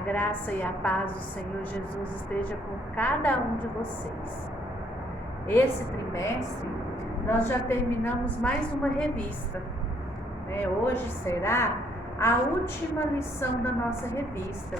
graça e a paz do Senhor Jesus esteja com cada um de vocês. Esse trimestre, nós já terminamos mais uma revista. Hoje será a última lição da nossa revista.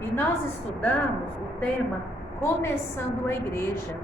E nós estudamos o tema Começando a Igreja.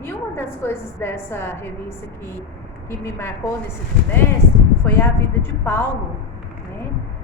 E uma das coisas dessa revista que me marcou nesse trimestre foi a vida de Paulo,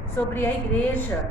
sobre a igreja.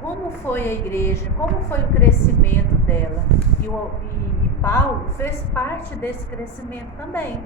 Como foi a igreja, como foi o crescimento dela. E Paulo fez parte desse crescimento também.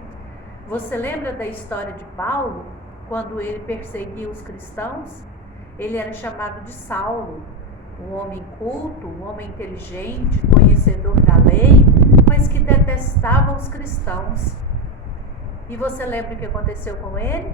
Você lembra da história de Paulo, quando ele perseguia os cristãos? Ele era chamado de Saulo, um homem culto, um homem inteligente, conhecedor da lei, mas que detestava os cristãos. E você lembra o que aconteceu com ele?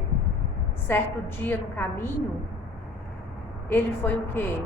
Certo dia no caminho, ele foi o quê?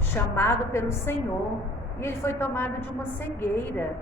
Chamado pelo Senhor, e ele foi tomado de uma cegueira.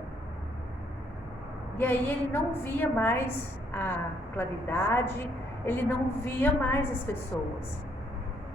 E aí ele não via mais a claridade, ele não via mais as pessoas.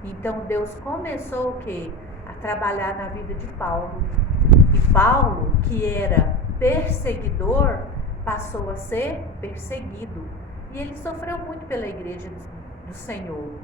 Então Deus começou o quê? A trabalhar na vida de Paulo. E Paulo, que era perseguidor, passou a ser perseguido. E ele sofreu muito pela igreja do Senhor.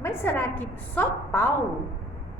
Mas será que só Paulo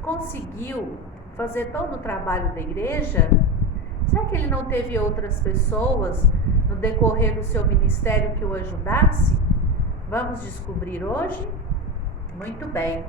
conseguiu fazer todo o trabalho da igreja? Será que ele não teve outras pessoas no decorrer do seu ministério que o ajudasse? Vamos descobrir hoje? Muito bem.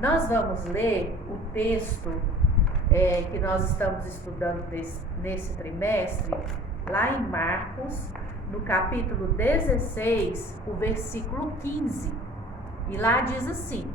Nós vamos ler o texto que nós estamos estudando nesse trimestre, lá em Marcos, no capítulo 16, o versículo 15. E lá diz assim: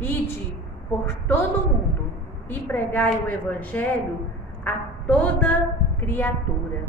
Ide por todo o mundo e pregai o evangelho a toda criatura.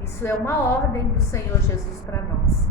Isso é uma ordem do Senhor Jesus para nós,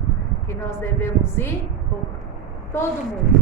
que nós devemos ir por todo mundo,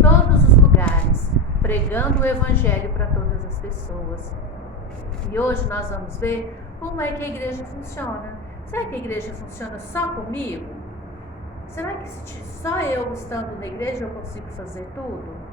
todos os lugares, pregando o evangelho para todas as pessoas. E hoje nós vamos ver como é que a igreja funciona. Será que a igreja funciona só comigo? Será que só eu estando na igreja eu consigo fazer tudo?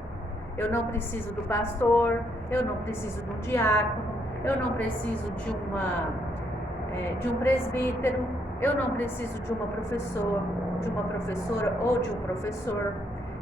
Eu não preciso do pastor, eu não preciso de um diácono, eu não preciso de um presbítero, eu não preciso de uma professora ou de um professor,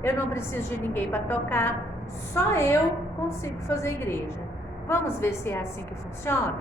eu não preciso de ninguém para tocar, só eu consigo fazer igreja. Vamos ver se é assim que funciona?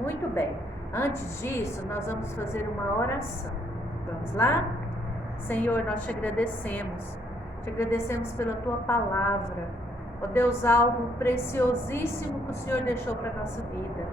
Muito bem. Antes disso, nós vamos fazer uma oração. Vamos lá? Senhor, nós te agradecemos pela tua palavra. Ó Deus, algo preciosíssimo que o Senhor deixou para a nossa vida.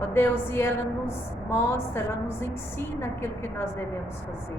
Ó Deus, e ela nos mostra, ela nos ensina aquilo que nós devemos fazer.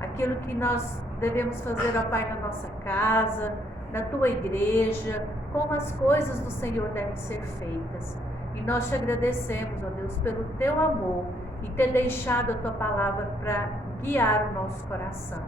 Aquilo que nós devemos fazer, ó Pai, na nossa casa, na tua igreja, como as coisas do Senhor devem ser feitas. E nós te agradecemos, ó Deus, pelo teu amor e ter deixado a tua palavra para guiar o nosso coração.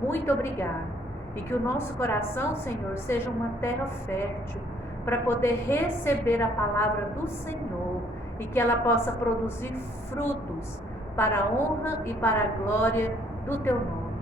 Muito obrigado. E que o nosso coração, Senhor, seja uma terra fértil para poder receber a palavra do Senhor e que ela possa produzir frutos para a honra e para a glória do teu nome.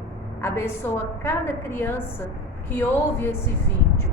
Abençoa cada criança que ouve esse vídeo,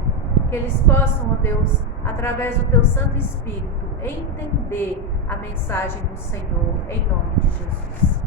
que eles possam, ó Deus, através do teu Santo Espírito, entender a mensagem do Senhor, em nome de Jesus.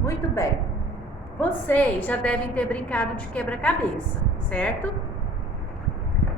Muito bem. Vocês já devem ter brincado de quebra-cabeça, certo?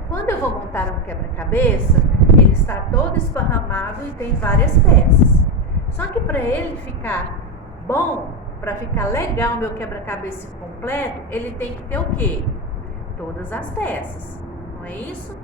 Quando eu vou montar um quebra-cabeça, ele está todo esparramado e tem várias peças. Só que para ele ficar bom, para ficar legal o meu quebra-cabeça completo, ele tem que ter o quê? Todas as peças, não é isso?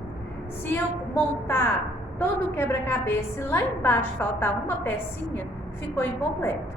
Se eu montar todo o quebra-cabeça e lá embaixo faltar uma pecinha, ficou incompleto.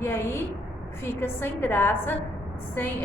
E aí fica sem graça, sem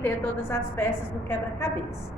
ter todas as peças do quebra-cabeça.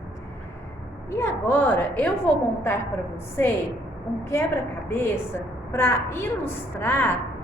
E agora eu vou montar para você um quebra-cabeça para ilustrar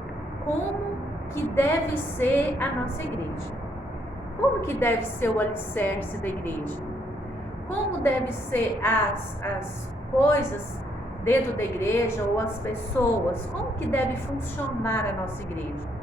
como que deve ser a nossa igreja. Como que deve ser o alicerce da igreja? Como deve ser as coisas dentro da igreja ou as pessoas? Como que deve funcionar a nossa igreja?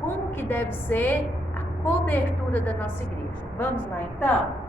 Como que deve ser a cobertura da nossa igreja? Vamos lá então?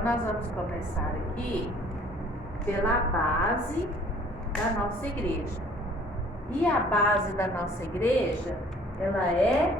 Então nós vamos começar aqui pela base da nossa igreja. E a base da nossa igreja, ela é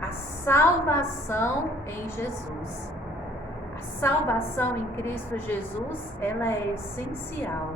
a salvação em Jesus. A salvação em Cristo Jesus, ela é essencial.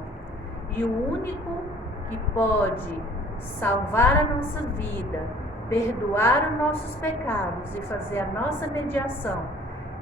E o único que pode salvar a nossa vida, perdoar os nossos pecados e fazer a nossa mediação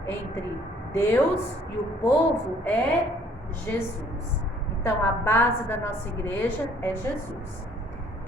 entre Deus e o povo é Jesus. Então, a base da nossa igreja é Jesus.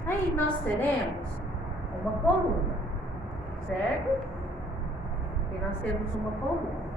Aí nós teremos uma coluna, certo? E nós temos uma coluna.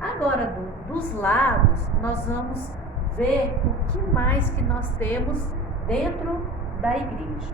Agora, dos lados, nós vamos ver o que mais que nós temos dentro da igreja.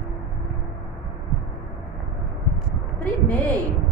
Primeiro,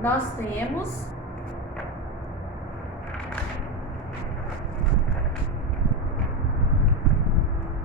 nós temos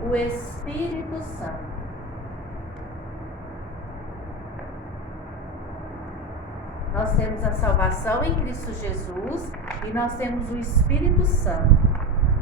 o Espírito Santo. Nós temos a salvação em Cristo Jesus e nós temos o Espírito Santo.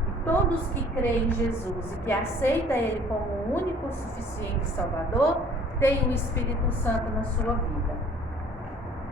E todos que creem em Jesus e que aceitam Ele como o único suficiente Salvador, têm o Espírito Santo na sua vida.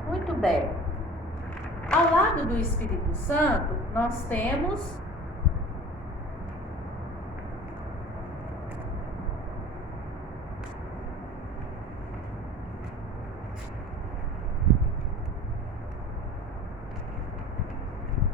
Muito bem. Ao lado do Espírito Santo, nós temos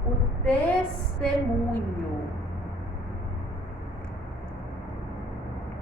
o testemunho.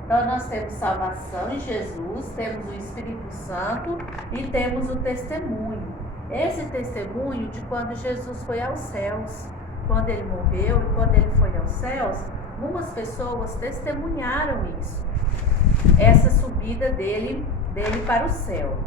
Então, nós temos salvação em Jesus, temos o Espírito Santo e temos o testemunho. Esse testemunho de quando Jesus foi aos céus, quando ele morreu e quando ele foi aos céus, algumas pessoas testemunharam isso, essa subida dele para o céu.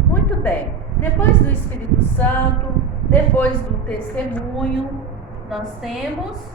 Muito bem, depois do Espírito Santo, depois do testemunho, nós temos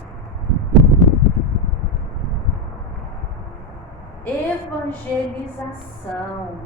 evangelização.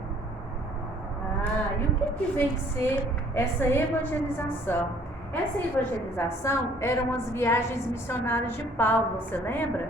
E o que vem ser essa evangelização? Essa evangelização eram as viagens missionárias de Paulo, você lembra?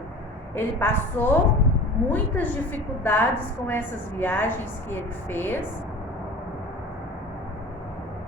Ele passou muitas dificuldades com essas viagens que ele fez.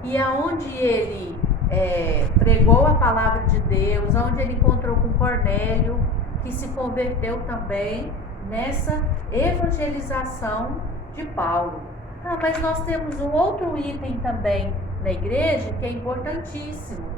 E aonde ele pregou a palavra de Deus, onde ele encontrou com Cornélio, que se converteu também nessa evangelização de Paulo. Mas nós temos um outro item também na igreja que é importantíssimo,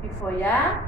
que foi a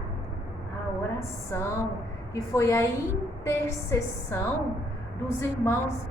oração, que foi a intercessão dos irmãos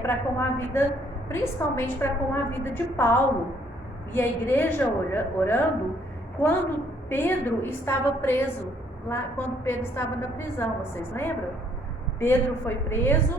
para com a vida, principalmente para com a vida de Paulo. E a igreja orando quando Pedro estava preso, lá quando Pedro estava na prisão, vocês lembram? Pedro foi preso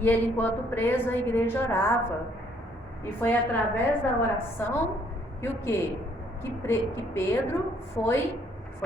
e ele, enquanto preso, a igreja orava. E foi através da oração que o quê? Que Pedro foi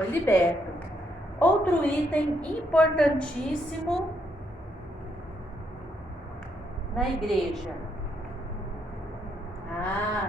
liberto. Outro item importantíssimo na igreja.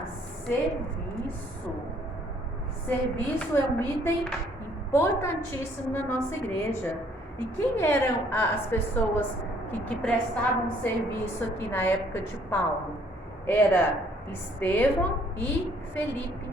Serviço. Serviço é um item importantíssimo na nossa igreja. E quem eram as pessoas que prestavam serviço aqui na época de Paulo? Era Estevão e Felipe.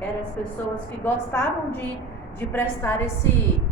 Eram as pessoas que gostavam de prestar esse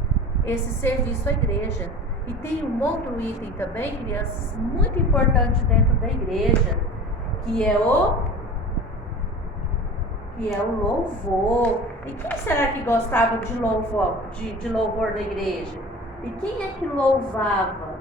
serviço à igreja. E tem um outro item também, crianças, muito importante dentro da igreja, que é o louvor. E quem será que gostava de louvor na igreja? E quem é que louvava?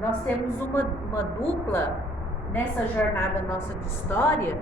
Nós temos uma dupla nessa jornada nossa de história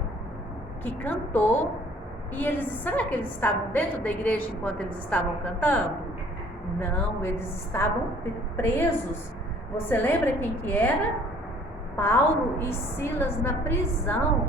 que cantou. E será que eles estavam dentro da igreja enquanto eles estavam cantando? Não, eles estavam presos. Você lembra quem que era? Paulo e Silas na prisão.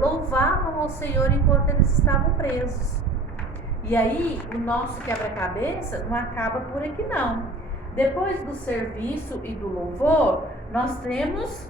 Louvavam ao Senhor enquanto eles estavam presos. E aí, o nosso quebra-cabeça não acaba por aqui não. Depois do serviço e do louvor, nós temos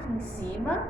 aqui em cima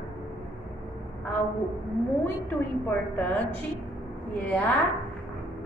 algo muito importante, que é a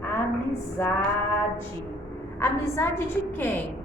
amizade. Amizade de quem?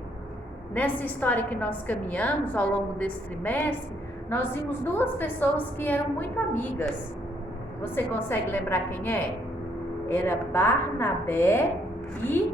Nessa história que nós caminhamos ao longo desse trimestre, nós vimos duas pessoas que eram muito amigas. Você consegue lembrar quem é? Era Barnabé e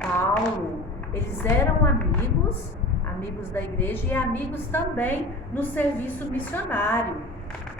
Paulo. Eles eram amigos, amigos da igreja e amigos também no serviço missionário.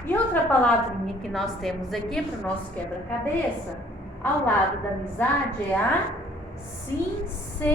E outra palavrinha que nós temos aqui para o nosso quebra-cabeça, ao lado da amizade, é a sinceridade.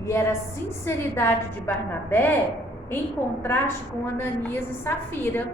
E era a sinceridade de Barnabé em contraste com Ananias e Safira.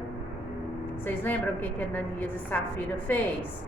Vocês lembram o que Ananias e Safira fez?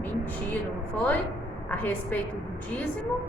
Mentira, não foi? A respeito do dízimo?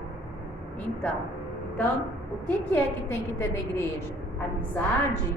Então, o que é que tem que ter na igreja? Amizade,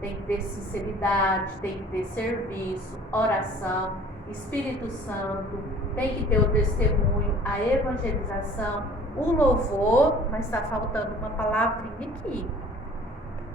tem que ter sinceridade, tem que ter serviço, oração, Espírito Santo, tem que ter o testemunho, a evangelização, o louvor, mas está faltando uma palavrinha aqui.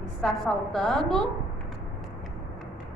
Está faltando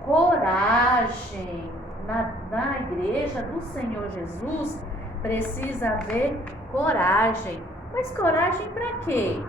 coragem. Na igreja do Senhor Jesus precisa haver coragem. Mas coragem para quê?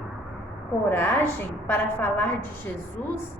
Coragem para falar de Jesus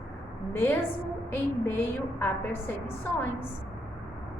mesmo em meio a perseguições.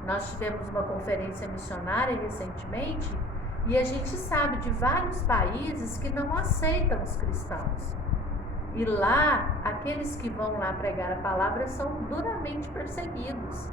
Nós tivemos uma conferência missionária recentemente e a gente sabe de vários países que não aceitam os cristãos. E lá, aqueles que vão lá pregar a palavra são duramente perseguidos.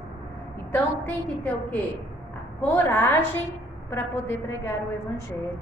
Então tem que ter o quê? A coragem para poder pregar o evangelho.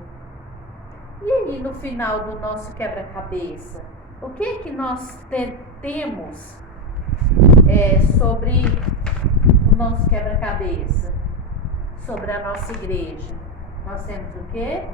E aí, no final do nosso quebra-cabeça, o que é que nós temos sobre o nosso quebra-cabeça? Sobre a nossa igreja. Nós temos o quê?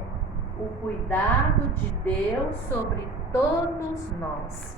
O cuidado de Deus sobre todos nós.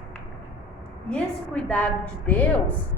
E esse cuidado de Deus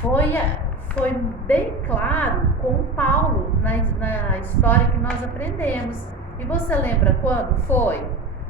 foi bem claro com Paulo na história que nós aprendemos. E você lembra quando foi?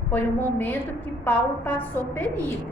Foi um momento que Paulo passou perigo.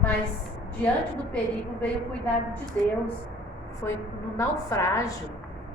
Mas diante do perigo veio o cuidado de Deus. Foi no naufrágio.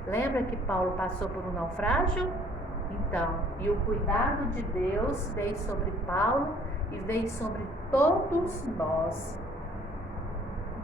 Lembra que Paulo passou por um naufrágio? Então, e o cuidado de Deus veio sobre Paulo e veio sobre todos nós.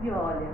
E olha,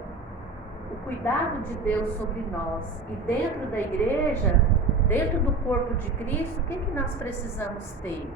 o cuidado de Deus sobre nós e dentro da igreja, dentro do corpo de Cristo, o que nós precisamos ter?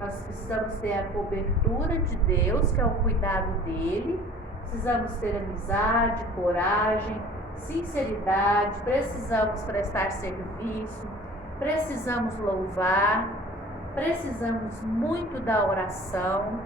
Nós precisamos ter a cobertura de Deus, que é o cuidado dele, precisamos ter amizade, coragem, sinceridade, precisamos prestar serviço, precisamos louvar, precisamos muito da oração,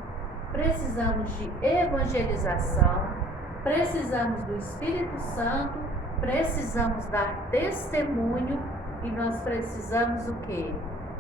precisamos de evangelização, precisamos do Espírito Santo, precisamos dar testemunho e nós precisamos o quê?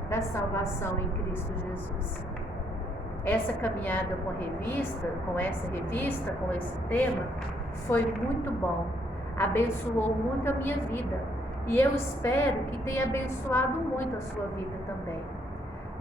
Da salvação em Cristo Jesus. Essa caminhada com essa revista, com esse tema, foi muito bom. Abençoou muito a minha vida. E eu espero que tenha abençoado muito a sua vida também.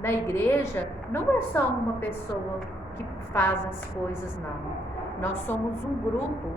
Na igreja, não é só uma pessoa que faz as coisas, não. Nós somos um grupo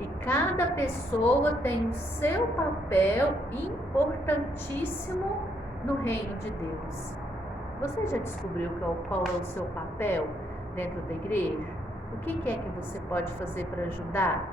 e cada pessoa tem o seu papel importantíssimo no reino de Deus. Você já descobriu qual é o seu papel dentro da igreja? O que é que você pode fazer para ajudar?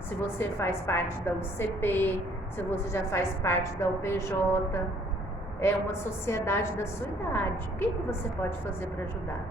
Se você faz parte da UCP, se você já faz parte da UPJ, é uma sociedade da sua idade. O que você pode fazer para ajudar?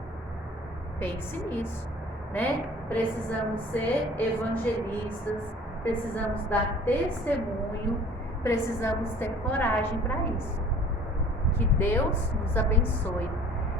Pense nisso, né? Precisamos ser evangelistas, precisamos dar testemunho, precisamos ter coragem para isso. Que Deus nos abençoe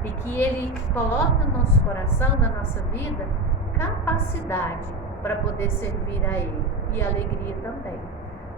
e que Ele coloque no nosso coração, na nossa vida, capacidade para poder servir a Ele e alegria também.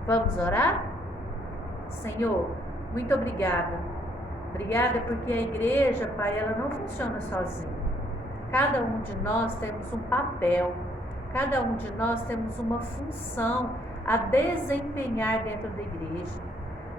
Vamos orar? Senhor, muito obrigada. Obrigada porque a igreja, Pai, ela não funciona sozinha. Cada um de nós temos um papel, cada um de nós temos uma função a desempenhar dentro da igreja.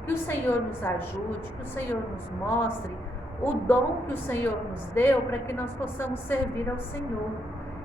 Que o Senhor nos ajude, que o Senhor nos mostre o dom que o Senhor nos deu para que nós possamos servir ao Senhor.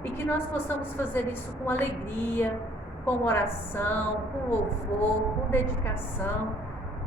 E que nós possamos fazer isso com alegria, com oração, com louvor, com dedicação,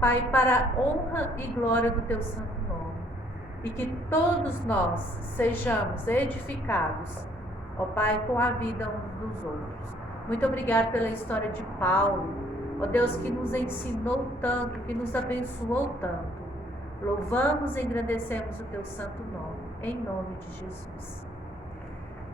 Pai, para a honra e glória do Teu santo nome. E que todos nós sejamos edificados, ó Pai, com a vida uns dos outros. Muito obrigado pela história de Paulo, ó Deus, que nos ensinou tanto, que nos abençoou tanto. Louvamos e engrandecemos o Teu santo nome, em nome de Jesus.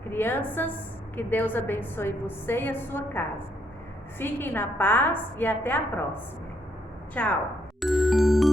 Crianças, que Deus abençoe você e a sua casa. Fiquem na paz e até a próxima. Tchau!